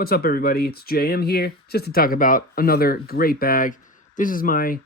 What's up, everybody? It's JM here, just to talk about another great bag. This is my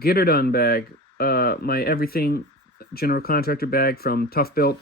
Get Her Done bag, my everything general contractor bag from ToughBuilt,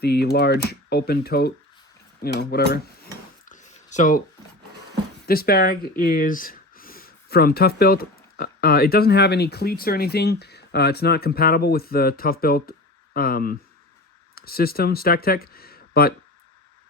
the large open tote, whatever. So this bag is from ToughBuilt. It doesn't have any cleats or anything. It's not compatible with the ToughBuilt system, StackTech, but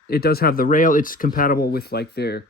it does have the rail. It's compatible with like their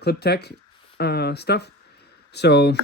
Clip Tech stuff. So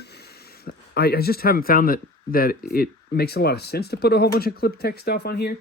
I just haven't found that it makes a lot of sense to put a whole bunch of Clip Tech stuff on here,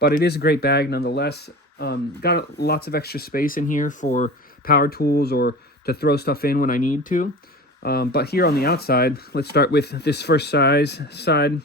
but it is a great bag nonetheless. Got lots of extra space in here for power tools or to throw stuff in when I need to. But here on the outside, let's start with this first side.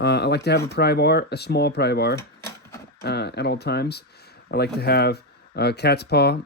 I like to have a pry bar, a small pry bar at all times. I like to have cat's paw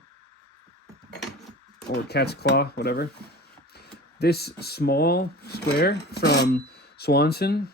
or cat's claw, whatever. This small square from Swanson,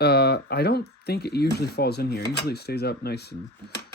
I don't think it usually falls in here. Usually it stays up nice and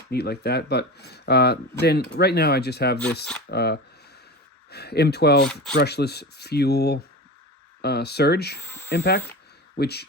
neat like that. But then right now I just have this M12 brushless fuel Surge Impact, which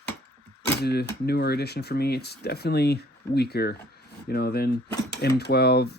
is a newer addition for me. It's definitely weaker, than M12,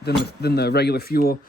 than the regular fuel,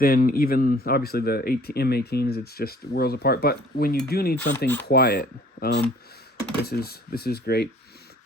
then even obviously the M18s. It's just worlds apart. But when you do need something quiet, this is great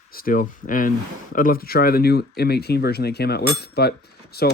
still. And I'd love to try the new M18 version they came out with. But so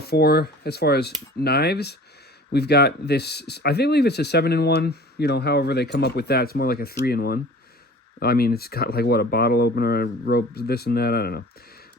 as far as knives, we've got this. I believe it's a 7-in-1. However they come up with that, it's more like a 3-in-1. I mean, it's got like a bottle opener, a rope, this and that. I don't know.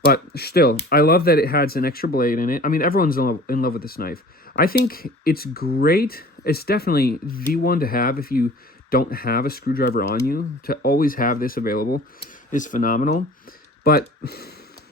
But still, I love that it has an extra blade in it. I mean, everyone's in love with this knife. I think it's great. It's definitely the one to have if you don't have a screwdriver on you. To always have this available is phenomenal. But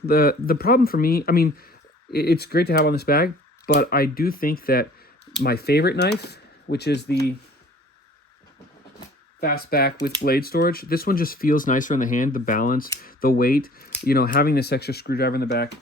the problem for me, I mean, it's great to have on this bag, but I do think that my favorite knife, which is the Fastback with blade storage, this one just feels nicer in the hand. The balance, the weight, having this extra screwdriver in the back,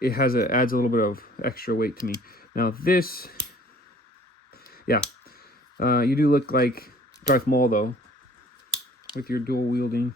it adds a little bit of extra weight to me. Now this, yeah, you do look like Darth Maul though, with your dual wielding.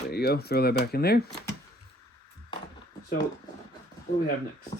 There you go. Throw that back in there. So what do we have next?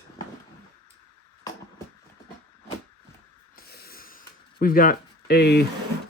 We've got a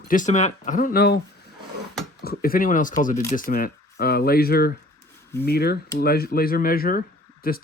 Distomat. I don't know if anyone else calls it a Distomat. Laser measure,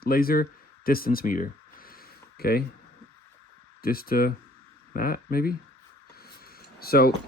laser distance meter. Okay, Distomat maybe. So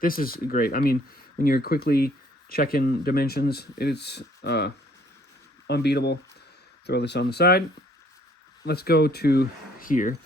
this is great. I mean, when you're quickly checking dimensions, it's unbeatable. Throw this on the side. Let's go to here.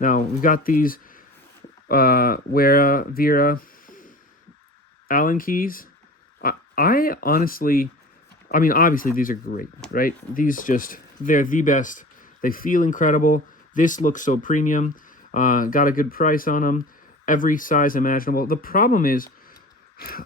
Now we've got these Vera Allen keys. I honestly, I mean, obviously these are great, right? They're the best. They feel incredible. This looks so premium. Got a good price on them. Every size imaginable. The problem is,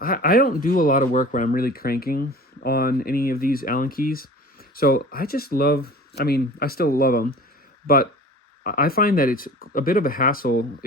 I don't do a lot of work where I'm really cranking on any of these Allen keys. So I just love, I mean, I still love them, but I find that it's a bit of a hassle,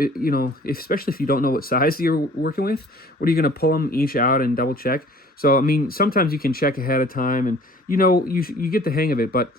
especially if you don't know what size you're working with. What are you going to pull them each out and double check? So, I mean, sometimes you can check ahead of time and, you get the hang of it. But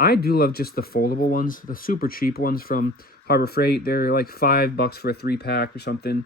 I do love just the foldable ones, the super cheap ones from Harbor Freight. They're like $5 for a 3-pack or something.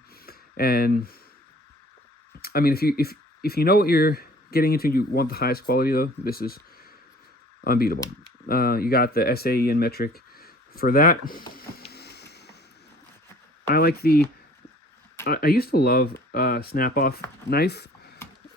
And, I mean, if you know what you're getting into, you want the highest quality, though, this is unbeatable. You got the SAE and metric. For that, I like I used to love snap-off knife.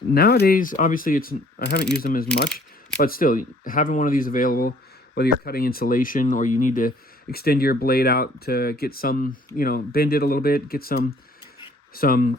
Nowadays, obviously, I haven't used them as much, but still, having one of these available, whether you're cutting insulation or you need to extend your blade out to get some, bend it a little bit, get some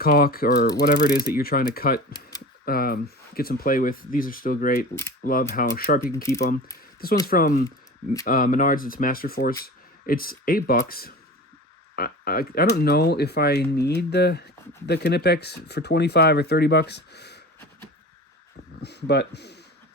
caulk or whatever it is that you're trying to cut, get some play with. These are still great. Love how sharp you can keep them. This one's from Menards. It's Master Force. It's $8. I don't know if I need the Knipex for $25 or $30, but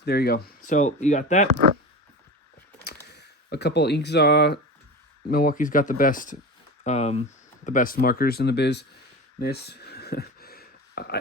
there you go. So you got that. A couple Inksaw Milwaukee's got the best markers in the biz.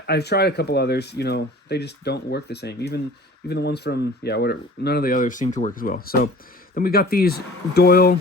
I've tried a couple others. You know, they just don't work the same. Even the ones from whatever. None of the others seem to work as well. So then we got these Doyle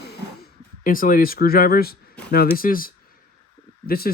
insulated screwdrivers. Now this is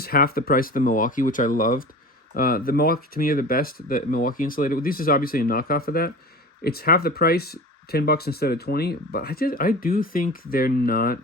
half the price of the Milwaukee, which I loved. The Milwaukee to me are the best. The Milwaukee insulated. This is obviously a knockoff of that. It's half the price, $10 instead of 20. But I do think they're not.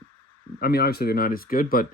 I mean, obviously they're not as good, but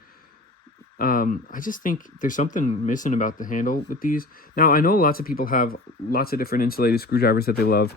I just think there's something missing about the handle with these. Now I know lots of people have lots of different insulated screwdrivers that they love,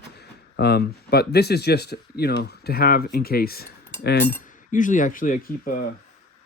but this is just to have in case. And usually, actually, I keep a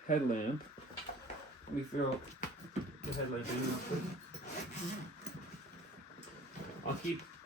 headlamp. Let me throw the headlamp in.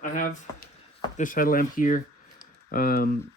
I have this headlamp here, and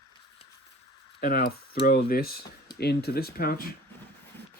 I'll throw this into this pouch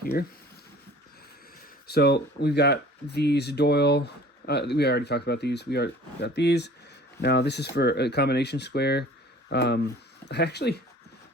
here. So we've got these Doyle. We already talked about these. We already got these. Now this is for a combination square. I actually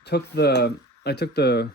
took the other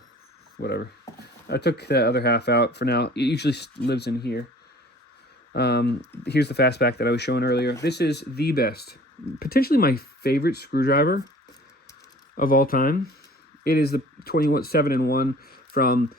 half out for now. It usually lives in here. Here's the fastback that I was showing earlier. This is the best, potentially my favorite screwdriver of all time. It is the 7-in-1 from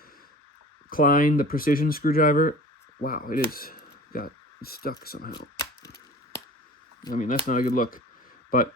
Klein, the precision screwdriver. Wow, it is got stuck somehow. I mean, that's not a good look, but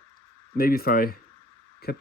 maybe if I kept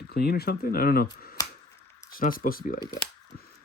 it clean or something, I don't know. It's not supposed to be like that,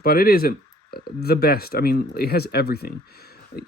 but it isn't the best. I mean, it has everything.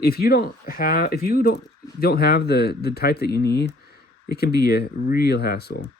If you don't have the type that you need, it can be a real hassle.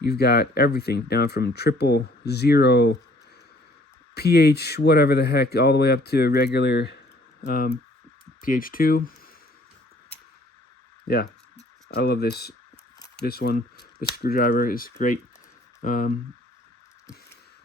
You've got everything down from 000, pH, whatever the heck, all the way up to regular pH 2. Yeah, I love this one. This screwdriver is great.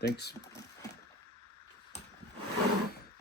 Thanks.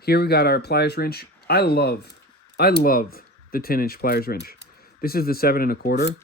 Here we got our pliers wrench. I love the 10-inch pliers wrench. This is the 7 1/4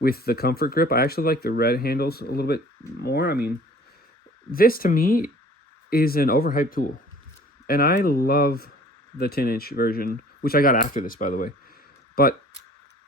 with the comfort grip. I actually like the red handles a little bit more. I mean, this to me is an overhyped tool, and I love the 10-inch version, which I got after this, by the way. But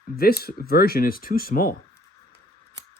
this version is too small.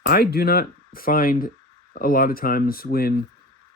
I do not find a lot of times when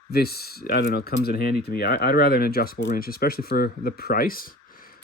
this, I don't know, comes in handy to me. I'd rather an adjustable wrench, especially for the price.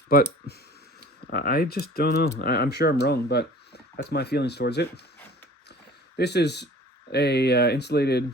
But I just don't know. I'm sure I'm wrong, but that's my feelings towards it. This is a insulated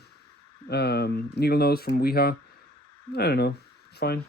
needle nose from Weha. I don't know. Fine.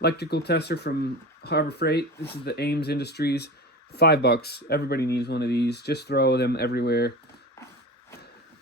Electrical tester from Harbor Freight. This is the Ames Industries. $5. Everybody needs one of these. Just throw them everywhere.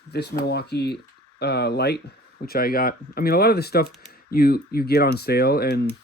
This Milwaukee light, which I got. I mean, a lot of this stuff you get on sale and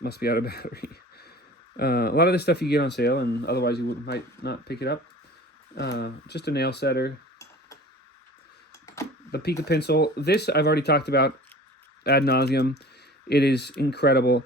must be out of battery. A lot of this stuff you get on sale and otherwise you might not pick it up. Just a nail setter. The Pica pencil. This I've already talked about ad nauseum. It is incredible.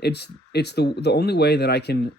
It's the only way that I can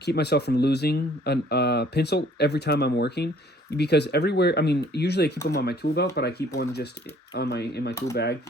keep myself from losing a pencil every time I'm working, because everywhere, I mean, usually I keep them on my tool belt, but I keep one just on in my tool bag,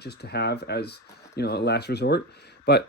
just to have as, a last resort. But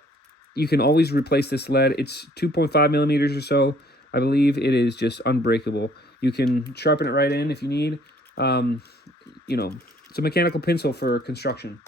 you can always replace this lead. It's 2.5 millimeters or so. I believe it is just unbreakable. You can sharpen it right in if you need. It's a mechanical pencil for construction.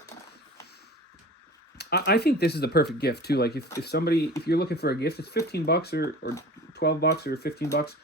I think this is the perfect gift too. Like if you're looking for a gift, it's $15 or $12 or $15,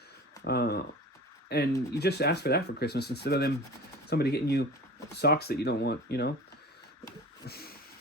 and you just ask for that for Christmas instead of somebody getting you socks that you don't want.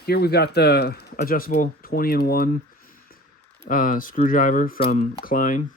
Here we've got the adjustable 20-in-1 screwdriver from Klein.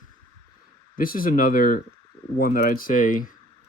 This is another one that I'd say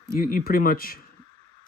you pretty much.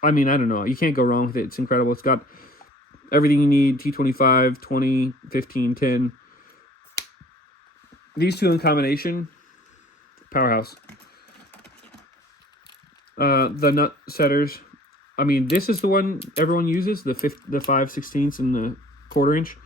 I mean, I don't know. You can't go wrong with it. It's incredible. It's got everything you need, T25, 20, 15, 10. These two in combination, powerhouse. The nut setters. I mean, this is the one everyone uses, the 5/16 and the 1/4 inch.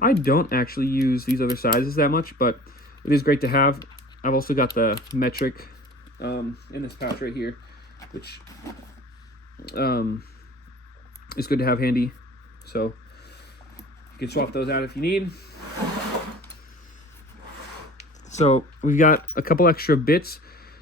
I don't actually use these other sizes that much, but it is great to have. I've also got the metric in this pouch right here, which is good to have handy. So you can swap those out if you need. So we've got a couple extra bits.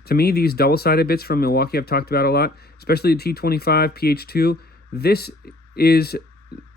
To me, these double-sided bits from Milwaukee I've talked about a lot, especially the T25 PH2. This is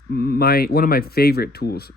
one of my favorite tools.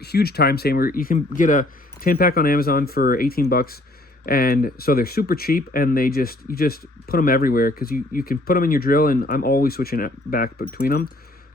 Huge time saver. You can get a 10-pack on Amazon for 18 bucks, and so they're super cheap, and you just put them everywhere because you can put them in your drill, and I'm always switching it back between them.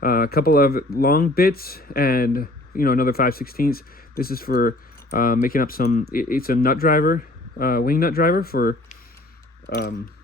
A couple of long bits and another 5/16. This is for making up some. It's a nut driver, wing nut driver for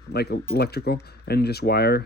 like electrical and just wire,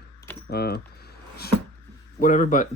whatever. But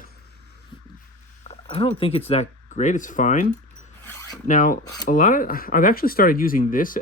I don't think it's that great. It's fine. Now I've actually started using this.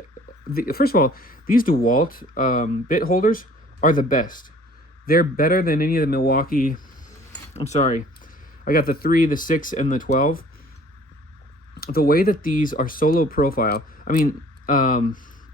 First of all, these DeWalt bit holders are the best. They're better than any of the Milwaukee. I'm sorry, I got the 3, the 6, and the 12. The way that these are so low profile, I mean,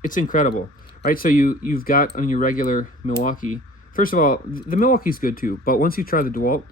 it's incredible, right? So you've got on your regular Milwaukee. First of all, the Milwaukee's good too, but once you try the DeWalt,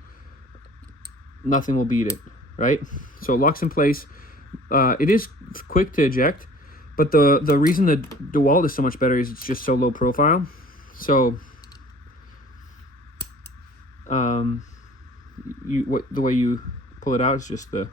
nothing will beat it, right? So it locks in place. It is quick to eject, but the reason the DeWalt is so much better is it's just so low profile. So the way you pull it out is just it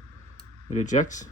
ejects.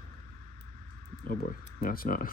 Oh boy, no, it's not.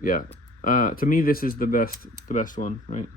Yeah, to me this is the best one, right?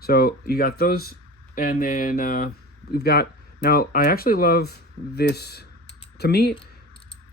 So you got those, and then we've got, now I actually love this. To me,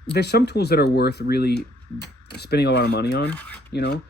there's some tools that are worth really spending a lot of money on, the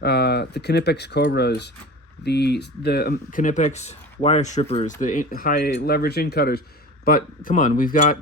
Knipex Cobras, the Knipex wire strippers, the high leverage in cutters. But come on, we've got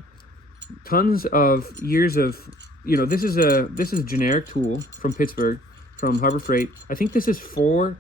tons of years of, this is a generic tool from Pittsburgh, from Harbor Freight. I think this is $4.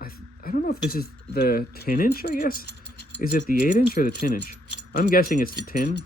I don't know if this is the 10-inch, I guess. Is it the 8-inch or the 10-inch? I'm guessing it's the 10.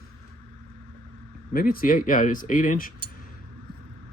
Maybe it's the 8. Yeah, it's 8-inch.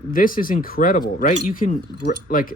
This is incredible, right? You can,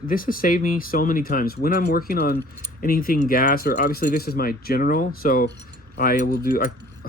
this has saved me so many times when I'm working on anything gas, or obviously this is my general, so I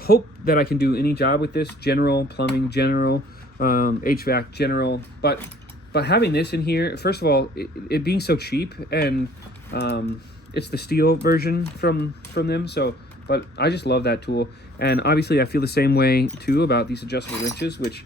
hope that I can do any job with this, general, plumbing, general, HVAC, general, but having this in here, first of all, it being so cheap, and it's the steel version from them, so, but I just love that tool. And obviously I feel the same way too about these adjustable wrenches, which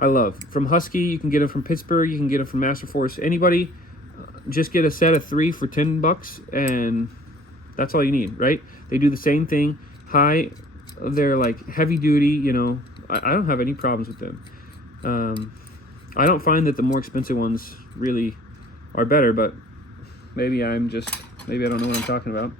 I love. From Husky, you can get them from Pittsburgh, you can get them from Masterforce. Anybody, just get a set of 3 for 10 bucks, and that's all you need, right? They do the same thing. They're like heavy duty, I don't have any problems with them. I don't find that the more expensive ones really are better, but maybe I don't know what I'm talking about.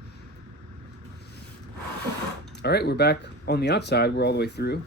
All right, we're back on the outside. We're all the way through.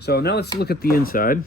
So now let's look at the inside.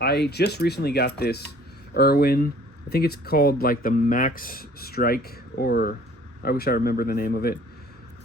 I just recently got this Irwin. I think it's called like the Max Strike, or I wish I remember the name of it.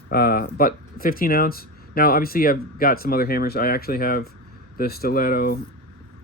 But 15 ounce. Now, obviously, I've got some other hammers. I actually have the Stiletto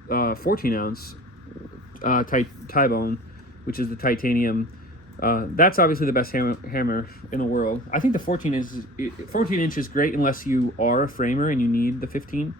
14 ounce Tie-Bone, which is the titanium. That's obviously the best hammer in the world. I think the 14 inch is great unless you are a framer and you need the 15.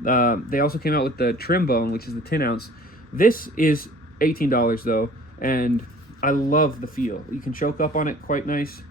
They also came out with the trim bone, which is the 10 ounce. This is $18 though, and I love the feel. You can choke up on it quite nice,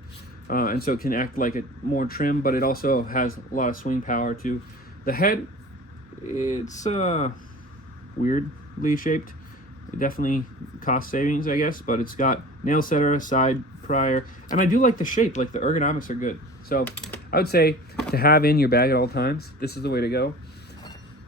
and so it can act like a more trim, but it also has a lot of swing power too. The head, it's weirdly shaped. It definitely cost savings, I guess, but it's got nail setter, side prior, and I do like the shape. Like the ergonomics are good. So I would say to have in your bag at all times, this is the way to go.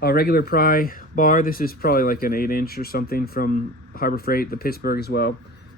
A regular pry bar. This is probably like an 8-inch or something from Harbor Freight, the Pittsburgh as well.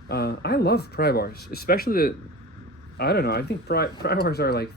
I love pry bars, especially I don't know. I think pry bars are an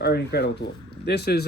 incredible tool. This is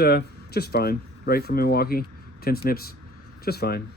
just fine, right, from Milwaukee. 10 snips, just fine.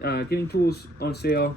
Getting tools on sale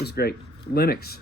is great. Linux.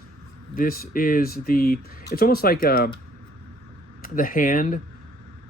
This is it's almost like the hand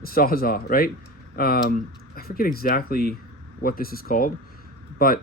sawzall, right? I forget exactly what this is called, but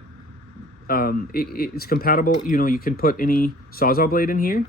it's compatible. You can put any sawzall blade in here,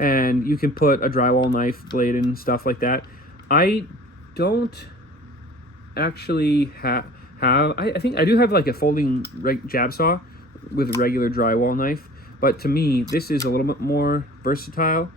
and you can put a drywall knife blade and stuff like that. I don't actually I think I do have like a folding jab saw with a regular drywall knife, but to me this is a little bit more versatile,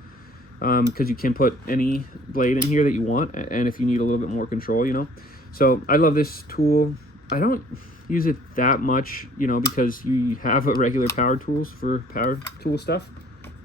because you can put any blade in here that you want, and if you need a little bit more control, you know. So I love this tool. I don't use it that much, you know, because you have a regular power tools for power tool stuff,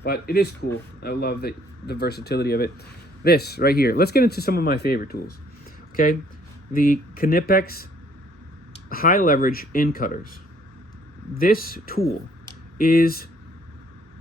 but it is cool. I love the versatility of it. This right here, let's get into some of my favorite tools. Okay, the Knipex high leverage in cutters. This tool is,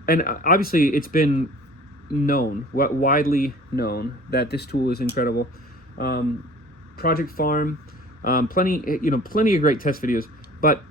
and obviously it's been widely known that this tool is incredible. Project Farm, plenty of great test videos, but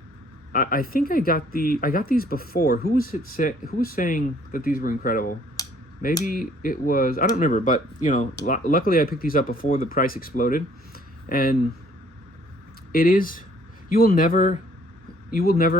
I think I got these before. Who was saying that these were incredible? Maybe it was, I don't remember, but you know, luckily I picked these up before the price exploded, and it is, you will never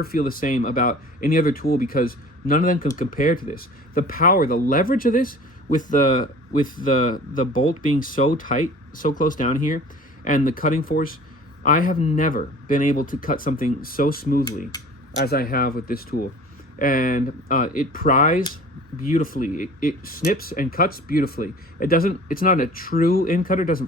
feel the same about any other tool, because none of them can compare to this. The power, the leverage of this, with the bolt being so tight, so close down here, and the cutting force, I have never been able to cut something so smoothly as I have with this tool. And it pries beautifully. It snips and cuts beautifully. It's not a true in cutter, doesn't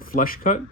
flush cut,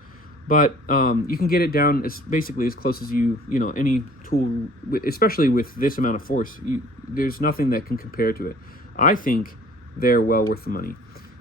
but you can get it down basically as close as you know, any tool, especially with this amount of force. There's nothing that can compare to it. I think they're well worth the money,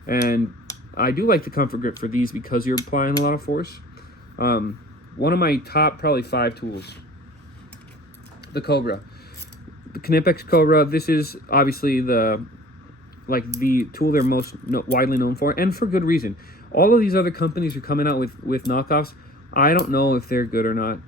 and I do like the comfort grip for these because you're applying a lot of force. One of my top probably 5 tools, the Cobra, the Knipex Cobra. This is obviously the tool they're most widely known for, and for good reason. All of these other companies are coming out with knockoffs. I don't know if they're good or not.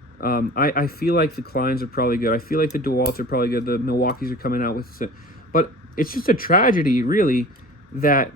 I feel like the Kleins are probably good. I feel like the DeWalts are probably good. The Milwaukees are coming out with it. But it's just a tragedy, really, that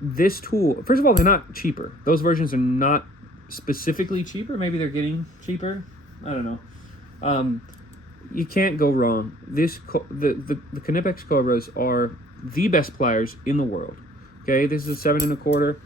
this tool, first of all, they're not cheaper. Those versions are not specifically cheaper. Maybe they're getting cheaper. I don't know. You can't go wrong. The Knipex Cobras are the best pliers in the world. Okay, this is a 7 1/4.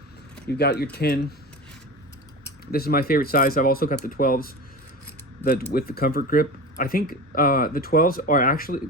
You've got your 10. This is my favorite size. I've also got the 12s with the comfort grip. I think the 12s are actually,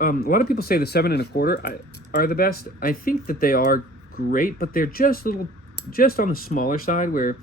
a lot of people say the 7 1/4 are the best. I think that they are great, but they're just on the smaller side, where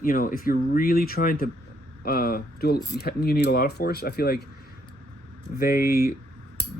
you know, if you're really trying to you need a lot of force, I feel like they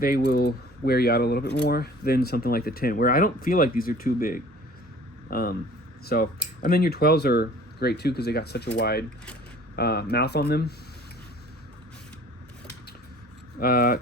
will wear you out a little bit more than something like the 10, where I don't feel like these are too big. So, and then your 12s are great too, because they got such a wide mouth on them.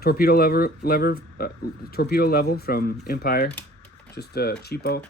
Torpedo level from Empire, just cheapo.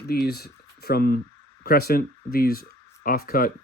These from Crescent, these offcut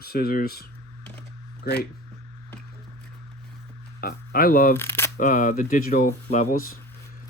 scissors, great. I love the digital levels,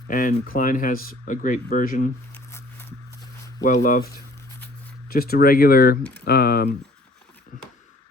and Klein has a great version, well loved. Just a regular,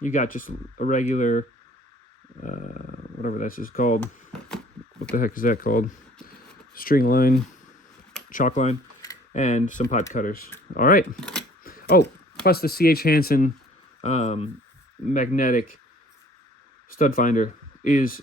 you got just a regular, whatever this is called. What the heck is that called? String line, chalk line, and some pipe cutters. All right. Oh, plus the C.H. Hansen magnetic stud finder is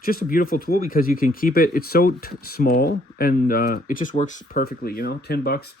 just a beautiful tool, because you can keep it. It's so small, and it just works perfectly. You know, $10.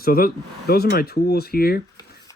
So those are my tools here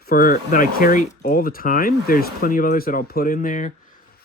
that I carry all the time. There's plenty of others that I'll put in there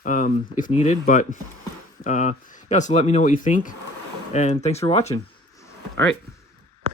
if needed. But yeah, so let me know what you think, and thanks for watching. All right.